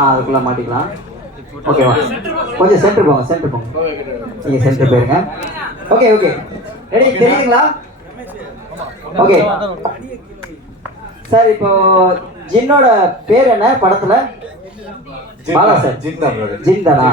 அதுக்குள்ள மாட்டிக்கலாம். ஓகேவா? கொஞ்சம் சென்டர் போங்க. நீங்க சென்டர் போயிருங்க. ஓகே ரெடி, தெரியுங்களா? ஓகே சார், இப்போ ஜின்னோட பேர் என்ன படத்துல? பாலா சார், ஜின் தானா?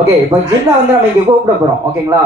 ஓகே, இப்போ ஜின்னை வந்து நம்ம இங்க கூப்பிட போறோம். ஓகேங்களா?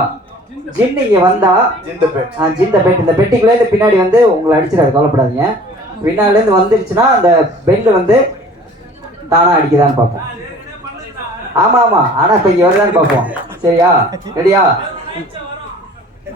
ஜின் இங்க வந்தா ஜிந்த பெட், இந்த பெட்டிக்குள்ளே இருந்து பின்னாடி வந்து உங்களை அடிச்சிடாது, கவலைப்படாதீங்க. பின்னால இருந்து வந்துருச்சுன்னா அந்த பெட் வந்து தானா அடிக்குதான்னு பார்ப்போம். ஆமா, ஆனா இப்ப இங்க வருதான்னு பார்ப்போம். சரியா? ரெடியா?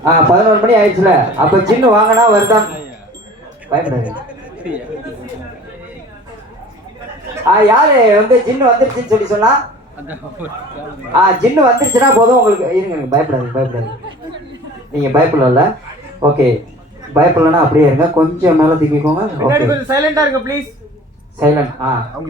11 மணி ஆயிடுச்சுல, அப்ப ஜின்னு வாங்கினா வருதான். பயப்படாது. யாரு வந்து ஜின்னு வந்துருச்சுன்னு சொல்லி சொன்னா? ஜின்னு வந்துருச்சுன்னா போதும் உங்களுக்கு. இருங்க, பயப்படாது. நீங்க பயப்படல. ஓகே, பயப்படலன்னா அப்படியே இருங்க. கொஞ்சம் மேல தூக்கிக்கோங்க. சைலண்டா இருங்க ப்ளீஸ். சைலண்ட்.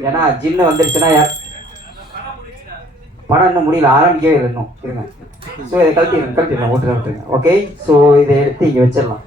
ஏன்னா ஜின்னு வந்துருச்சுன்னா படம் இன்னும் முடியல, ஆரம்பிக்கவே இல்லை இன்னும். இருங்க. ஸோ இதை கழட்டிடலாம் விட்டுருங்க. ஓகே, ஸோ இதை எடுத்து இங்கே வச்சிடலாம்.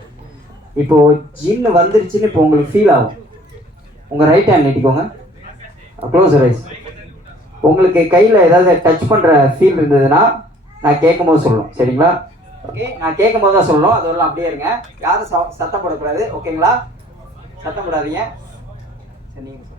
இப்போ ஜின்னு வந்துருச்சுன்னு இப்போ உங்களுக்கு ஃபீல் ஆகும். உங்கள் ரைட் ஹேண்ட் நீட்டிக்கோங்க, க்ளோஸ் ரைஸ். உங்களுக்கு கையில் ஏதாவது டச் பண்ணுற ஃபீல் இருந்ததுன்னா நான் கேட்கும் போது சொல்லணும். சரிங்களா? ஓகே, நான் கேட்கும் போது தான் சொல்லணும். அதெல்லாம் அப்படியே இருங்க, யாரும் சத்தம் போடக்கூடாது. ஓகேங்களா? சத்தம் போடாதீங்க. சரி, நீங்கள்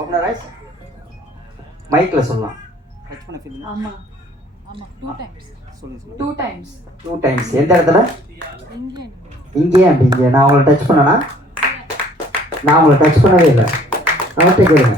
ஓபனர் ஐஸ் மைக்ல சொல்லலாம். டச் பண்ண ஃபீல். ஆமா 2 டைம்ஸ். எந்த இடத்துல? இங்கே அப்படி இங்கே. நான் உங்களை டச் பண்ணனா? நான் உங்களை டச் பண்ணவே இல்லை. அவர்கிட்ட கேளுங்க.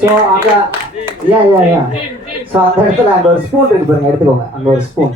ஸோ அங்கே யா ஸோ அந்த இடத்துல அங்கே ஒரு ஸ்பூன் இருக்கு பாருங்க, எடுத்துக்கோங்க. அங்கே ஒரு ஸ்பூன்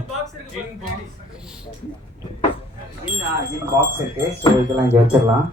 பாக்ஸ் இருக்கு. ஸோ இதெல்லாம் இங்கே வச்சிடலாம்.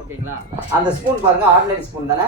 ஓகேங்களா? அந்த ஸ்பூன் பாருங்க, ஆர்டினரி ஸ்பூன் தானே?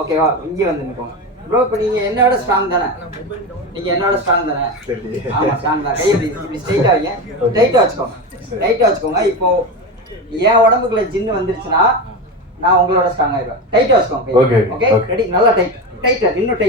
ஓகேவா? இங்கே வந்து நிற்கோங்க ப்ரோ. இப்போ நீங்கள் என்னோட ஸ்ட்ராங் தானே? ஆமாம், ஸ்ட்ராங் தான். கையை இப்படி ஸ்ட்ரைட்டாக வைங்க, டைட்டாக வச்சுக்கோங்க. இப்போ என் உடம்புக்குள்ள ஜின்னு வந்துருச்சுன்னா நான் உங்களோட ஸ்ட்ராங் ஆயிடுவேன். டைட்டாக வச்சுக்கோங்க. Okay, ready? நல்லா டைட்டா, இன்னும்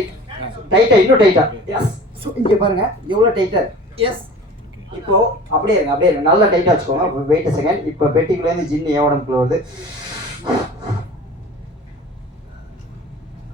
டைட்டா. எஸ். ஸோ இங்கே பாருங்க எவ்வளோ டைட்டா. எஸ். இப்போ அப்படியே இருங்க. நல்லா டைட்டாக வச்சுக்கோங்க. Wait second. இப்போ பெட்டிக்குள்ளேருந்து ஜின்னு என் உடம்புக்குள்ள வருது.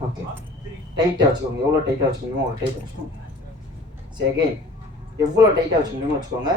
ஓகே, டைட்டாக வச்சுக்கோங்க. எவ்வளோ டைட்டாக வச்சுக்கோங்க, அவ்வளோ டைட்டாக வச்சுக்கோங்க. சரி, அகைன் எவ்வளோ டைட்டாக வச்சுக்கணுமோ வச்சுக்கோங்க.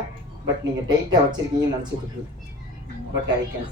பட் நீங்கள் டைட்டாக வச்சுருக்கீங்கன்னு நினச்சிட்டு இருக்கு. But I can.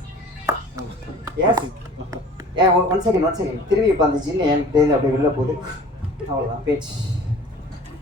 Yes. One second. திரும்பி இப்போ அந்த ஜின்னு எனக்கு தெரிஞ்சு அப்படியே வெளில போகுது. அவ்வளோதான், பேச்சு.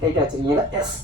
டைட்டாக வச்சுருக்கீங்களா? எஸ்.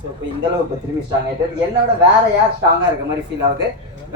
ஸோ இப்போ இந்தளவு இப்போ திரும்பி ஸ்ட்ராங் ஆகிட்டு என்னோட வேற யார் ஸ்ட்ராங்காக இருக்க மாதிரி ஃபீல் ஆகுது?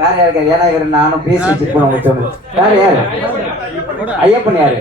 வேற யாருக்கு? ஏன்னா இவர் நானும் பேசி வச்சுட்டு போன உங்களுக்கு தோணுது. வேற யாரு? ஐயப்பன் யாரு?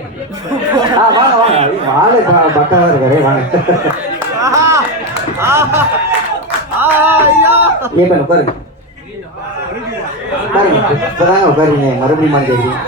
வாங்க ஆளு பக்கமா இருக்காரு. வாங்க ஐயப்பன் உட்காருங்க. இப்பதாங்க உட்காருங்க, மறுபடியும் மாதிரி கேட்குறீங்க.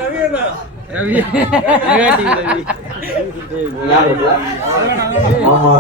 ஆமா,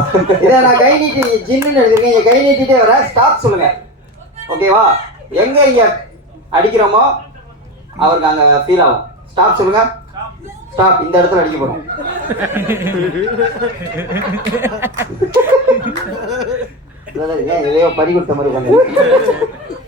இதை நான் கை நீட்டி ஜின்னு எழுதிருக்கேன். கை நீட்டிட்டே வர ஸ்டாப் சொல்லுங்க. ஓகேவா? எங்க இங்க அடிக்கிறோமோ அவருக்கு அங்க ஃபீல் ஆகும். ஸ்டாப் சொல்லுங்க. ஸ்டாப். இந்த இடத்துல அடிக்க போறோம். எதையோ பறி கொடுத்த மாதிரி உட்காந்து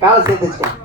காலை சேர்த்து வச்சுக்கோங்க.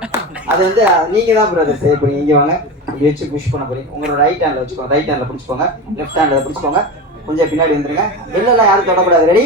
அது வந்து நீங்க தான் பிரதர் செய்ய போறீங்க. இங்க வாங்க, இப்படி வச்சு புஷ் பண்ண போறீங்க. உங்களோட ரைட் ஹேண்ட்ல வச்சுக்கோங்க. ரைட் ஹேண்ட்ல பிடிச்சிக்கோங்க, லெஃப்ட் ஹேண்ட்ல பிடிச்சிக்கோங்க. கொஞ்சம் பின்னாடி வந்துருங்க. வெளில யாரும் தொடக்கூடாது. Ready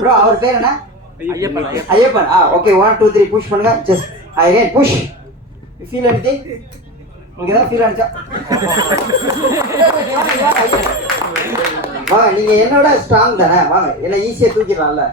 bro? அவர் பேர் என்ன? ஐயப்பன். ஓகே, 1 2 3 புஷ் பண்ணுங்க. Just again push. You feel anything? உங்களுக்கு ஏதாவது ஃபீல் ஆச்சா? வாங்க, நீங்க என்னோட ஸ்ட்ராங் தானே? வாங்க, என்ன ஈஸியா தூக்கிடலாம்ல.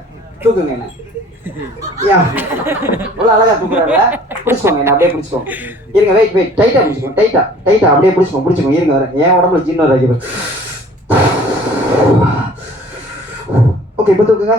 தூக்குங்க என்ன. இவ்வளோ அழகா தூக்குறாருல. பிடிச்சிக்கோங்க என்ன, அப்படியே பிடிச்சிக்கோங்க. இருங்க, வெயிட். டைட்டா பிடிச்சிக்கோங்க. டைட்டா அப்படியே பிடிச்சிக்கோங்க. இருங்க, வரேன். என் உடம்புல ஜின்னு வர வைக்கிறது. ஓகே, இப்போ தூக்குங்க.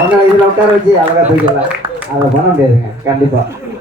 உங்களை இதில் உட்கார வச்சு அழகா தூக்கிடலாம். அதை பண்ண முடியாதுங்க கண்டிப்பா.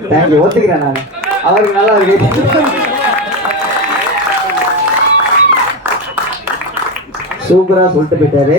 தேங்க்யூ, ஒத்துக்கிறேன் நான். அவருக்கு நல்லா இருக்கு. சூப்பரா சொல்லிட்டு போயிட்டாரு.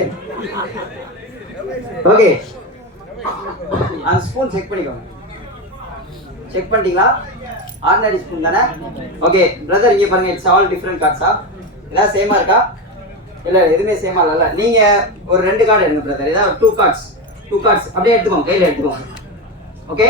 ஓகே, அந்த ஸ்பூன் செக் பண்ணிக்கோங்க. செக் பண்ணிட்டீங்களா? ஆர்டினரி ஸ்பூன் தானே? ஓகே பிரதர், இங்கே பாருங்க, இட்ஸ் ஆல் டிஃப்ரெண்ட் கார்ட்ஸா? எல்லாம் சேமா இருக்கா? இல்லை எதுவுமே சேமா இல்லைல்ல. நீங்கள் ஒரு 2 கார்டு எடுங்க பிரதர். ஏதாவது 2 கார்ட்ஸ் அப்படியே எடுத்துக்கோங்க, கையில் எடுத்துக்கோங்க. ஓகே,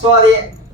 ஸோ அது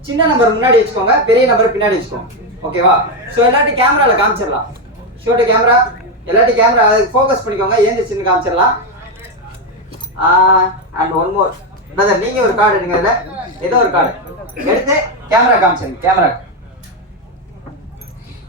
சின்ன நம்பர் முன்னாடி வச்சுக்கோங்க, பெரிய நம்பர் பின்னாடி வச்சுக்கோங்க. ஓகேவா? ஸோ எல்லாத்தையும் கேமராவில் காமிச்சிடலாம். ஷோட்டு கேமரா, எல்லாத்தையும் கேமரா அதுக்கு ஃபோக்கஸ் பண்ணிக்கோங்க. ஏந்திரிச்சுன்னு காமிச்சிடலாம். அண்ட் ஒன் மோர் பிரதர், நீங்கள் ஒரு கார்டு எடுங்க. அதில் ஏதோ ஒரு கார்டு எடுத்து கேமரா காமிச்சிருங்க. கேமரா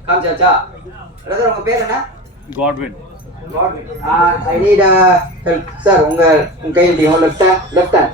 காமிச்சாச்சா? பிரதர் உங்கள் பேர் என்ன? Godwin. I need help sir. உங்க கை left hand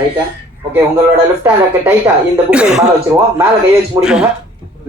right hand. Okay, உங்களோட லெஃப்ட் ஹேண்ட் டைட்டா இந்த புக்கை மேலே வச்சிருவோம். மேலே கை வச்சு முடிக்கோங்க.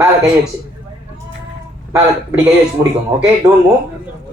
மேலே கை வச்சு இப்படி கை வச்சு முடிக்கோங்க. Okay, don't move.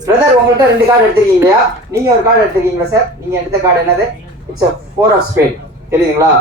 பிரதர் உங்கள்கிட்ட 2 கார்டு எடுத்துருக்கீங்க இல்லையா? நீங்க ஒரு கார்டு எடுத்துருக்கீங்களா சார்? நீங்க எடுத்த கார்டு என்னது? It's 4 of spade. தெரியுதுங்களா?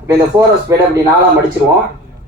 இப்போ இந்த 4 ஆஃப் ஸ்பேட் அப்படி 4ஆக மடிச்சிருவோம்.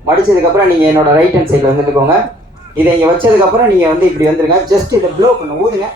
மடிச்சதுக்கப்புறம் நீங்கள் என்னோட ரைட் ஹேண்ட் சைடில் வந்துட்டுக்கோங்க. இதை இங்கே வச்சதுக்கப்புறம் நீங்கள் வந்து இப்படி வந்துருங்க. ஜஸ்ட் இதை ப்ளோ பண்ண ஊதுங்க.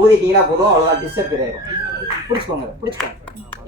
ஊதிட்டீங்கன்னா போதும், அவ்வளோதான். டிஸ்டர்ப் ஆயிடும். பிடிச்சிக்கோங்க.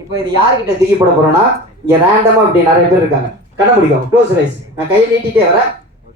இப்போ இது யார்கிட்ட தூக்கி போட போகிறோன்னா, இங்கே ரேண்டமாக இப்படி நிறைய பேர் இருக்காங்க. கண்ண முடிக்கும். Close rice. நான் கையை நீட்டிகிட்டே வரேன்.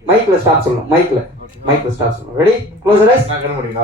மைக்கில் ஸ்டாப் சொல்லணும். மைக்கில் ஸ்டாப் சொல்லணும். ரெடி? Close eyes.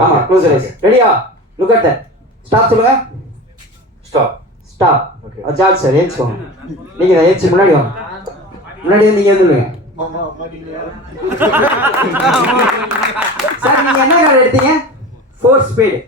ஆமாம், க்ளோஸ் ரைஸ். ரெடியா? Look at that. ஸ்டாப் சொல்லுங்க. ஸ்டாப். ஜார்ஜ் சார் ஏஞ்சிக்கோங்க. நீங்கள் தான் ஏஞ்சி முன்னாடி வாங்க. முன்னாடி வந்து நீங்கள் வந்துடுங்க சார். நீங்கள் என்ன கார்டு எடுத்தீங்க? 4 ஸ்பேடு.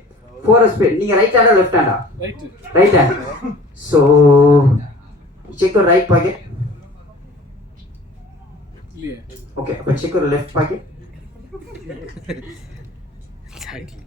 4 ஸ்பேட். நீங்கள் ரைட் ஹேண்டா லெஃப்ட் ஹேண்டா? Right hand. So check your right pocket. Okay, அப்போ check your left pocket.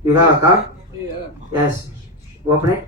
You have a card? Yes. Open it.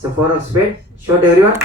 So 4 of spade. Show to everyone.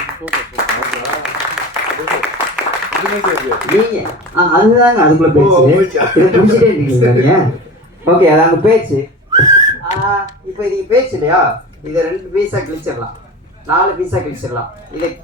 நீங்க அதுதாங்க அதுக்குள்ள பேச்சு. இதை புடிச்சிட்டே இருக்கீங்க. ஓகே, அது அங்கே பேச்சு. இப்போ இது பேச்சு இல்லையா? இதை 2 பீஸாக கிழிச்சிடலாம். 4 பீஸாக கிழிச்சிடலாம்.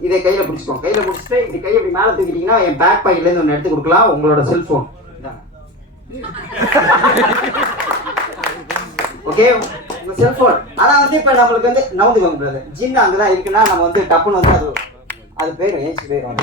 இதை கையில் பிடிச்சிக்கோங்க. கையில் பிடிச்சிட்டு இப்படி கையை இப்படி மேலே தூக்கிட்டீங்கன்னா என் பேக் பாக்கெட்லேருந்து ஒன்று எடுத்து கொடுக்கலாம். உங்களோட செல்ஃபோன். ஓகே, உங்கள் செல்ஃபோன். ஆனால் வந்து இப்போ நம்மளுக்கு வந்து நவுந்துக்கோங்க பிரதர். ஜின் அங்கே தான் இருக்குன்னா நம்ம வந்து டப்புன்னு வந்து அது போயிடும். ஏஞ்சி போயிடும்.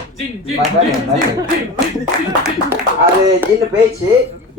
அது ஜின்னு பேச்சு.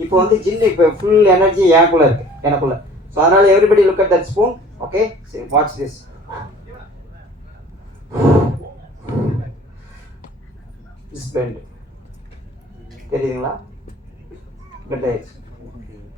இப்போ வந்து ஜின்னு இப்போ ஃபுல் எனர்ஜி எனக்குள்ள. ஸோ அதனால everybody look at that spoon. Okay, watch this. Bend தெரியுதுங்களா? பெண்ட் ஆயிடுச்சு.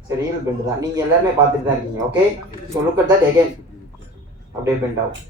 சரி, ரியல் பெண்ட் தான். நீங்கள் எல்லாருமே பார்த்துட்டு தான் இருக்கீங்க. Okay, so look at that again. அப்படியே பெண்ட் ஆகும்.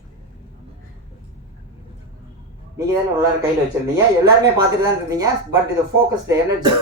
நீங்கள் தானே எல்லாரும் கையில் வச்சுருந்தீங்க. எல்லாருமே பார்த்துட்டு தான் இருந்தீங்க. பட் இது ஃபோக்கஸ்டு எனர்ஜி.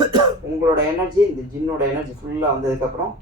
உங்களோட எனர்ஜி, இந்த ஜின்னோட எனர்ஜி ஃபுல்லாக வந்ததுக்கப்புறம்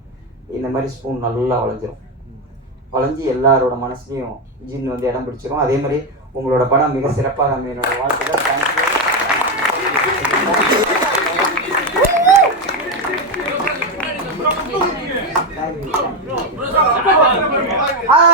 இந்த மாதிரி ஸ்பூன் நல்லா வளைஞ்சி எல்லாரோட மனசுலையும் ஜின் வந்து இடம் பிடிச்சிரும். அதே மாதிரி உங்களோட படம் மிக சிறப்பாக நம்ம என்னோட வாழ்த்துக்கள். தேங்க்யூ.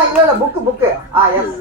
இல்ல புக்கு. எஸ்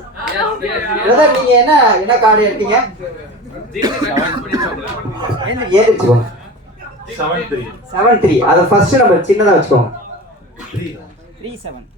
பிரதர், நீங்க என்ன கார்டு எடுத்தீங்க? ஏறிச்சுக்கோங்க. 7-3. அது ஃபர்ஸ்ட் நம்பர் சின்னதா வச்சுக்கோங்க.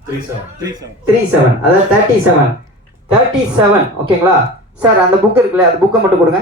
37. அதாவது 37. ஓகேங்களா சார்? அந்த புக் இருக்குல்ல, அந்த புக்கை மட்டும் கொடுங்க.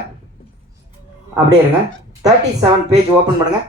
அப்படியே இருங்க. 37 பேஜ் ஓபன் பண்ணுங்க.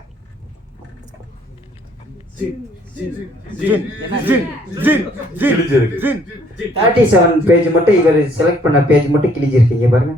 37 பேஜ் மட்டும் இவர் செலக்ட் பண்ண பேஜ் மட்டும் கிழிஞ்சிருக்கீங்க பாருங்க.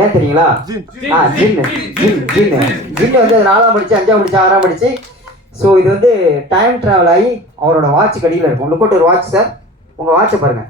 ஏன் தெரியுங்களா? ஜின்னு வந்து 4ஆம் படிச்சு 5ஆம் படிச்சு 6ஆம் படிச்சு. ஸோ இது வந்து டைம் ட்ராவல் ஆகி அவரோட வாட்ச் கடியில் இருக்கும். லுக் ஒரு வாட்ச் சார். உங்கள் வாட்சை பாருங்க.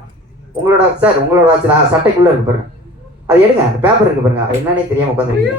உங்களோட வாட்ச் நான் சட்டைக்குள்ளே இருக்கு பாருங்க. அது எடுங்க. அந்த பேப்பர் இருக்கு பாருங்க. என்னன்னே தெரியாம உட்காந்துருக்கீங்க.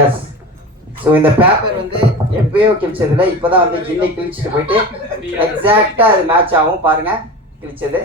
எஸ். ஸோ இந்த பேப்பர் வந்து எப்பயோ கிழிச்சதுல இப்போதான் வந்து ஜின்னை கிழிச்சிட்டு போயிட்டு எக்ஸாக்டாக அது மேட்ச் ஆகும் பாருங்க. கிழிச்சது.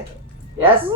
Yes,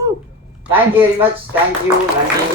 thank you very much. Thank you, நன்றி.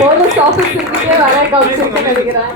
போலீஸ் ஆஃபீஸர்கிட்டே வர கவுன்சில் நினைக்கிறேன்.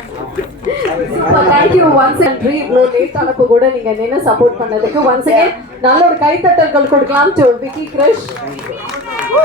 Thank you once and three. இவ்வளோ லேட் ஆனப்போ கூட நீங்க நின்று சப்போர்ட் பண்ணதுக்கு ஒன்ஸ் அகேன் நல்ல ஒரு கைத்தட்டல்கள் கொடுக்கலாம் to Vicky Krish.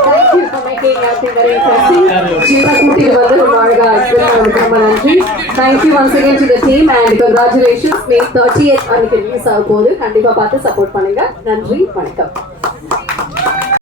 Thank you for making everything very interesting. சின்ன கூட்டிட்டு வந்து ரொம்ப அழகா ரொம்ப நன்றி. நன்றி. Thank you once again to the team and congratulations. May 30th அன்னைக்கு ரிலீஸ் ஆக போகுது. கண்டிப்பா பார்த்து சப்போர்ட் பண்ணுங்க. நன்றி, வணக்கம்.